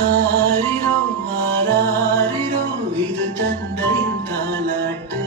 ஆரிரோ ஆராரிரோ இது தந்தையின் தாலாட்டு.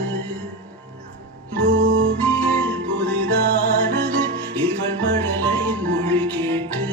பூமியே புதிதானது இவள் மழலையின் மொழி கேட்டு.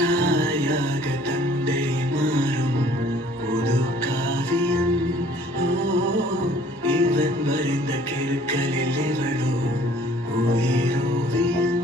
தாயாக தந்தை மாறும் புது காவியம். இவன் வரைந்த கிருக்கலில் இவளோ உயிரோவியம்.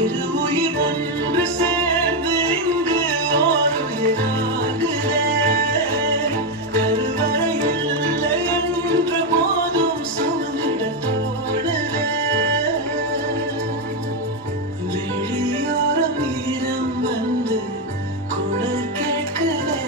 இரு உயிர் ஒன்று சேர்ந்து இங்கு ஓர் உயிராகுதே. கருவறை இல்லை என்ற போதும் சுமந்திட தோணுதே. வெளியோரம் ஈரம் வந்து குரல் கேட்குதே.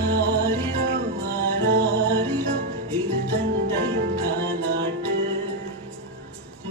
ஆரிரோ ஆராரிரோ இது தந்தையின் தாலாட்டு.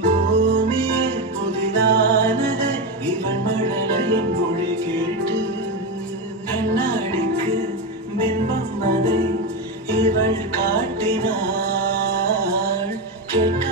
பூமியே புதிதானது இவள் மழலையின் மொழி கேட்டு. கண்ணாடிக்கு பிம்பம் அதை இவள் காட்டினாள். கேட்க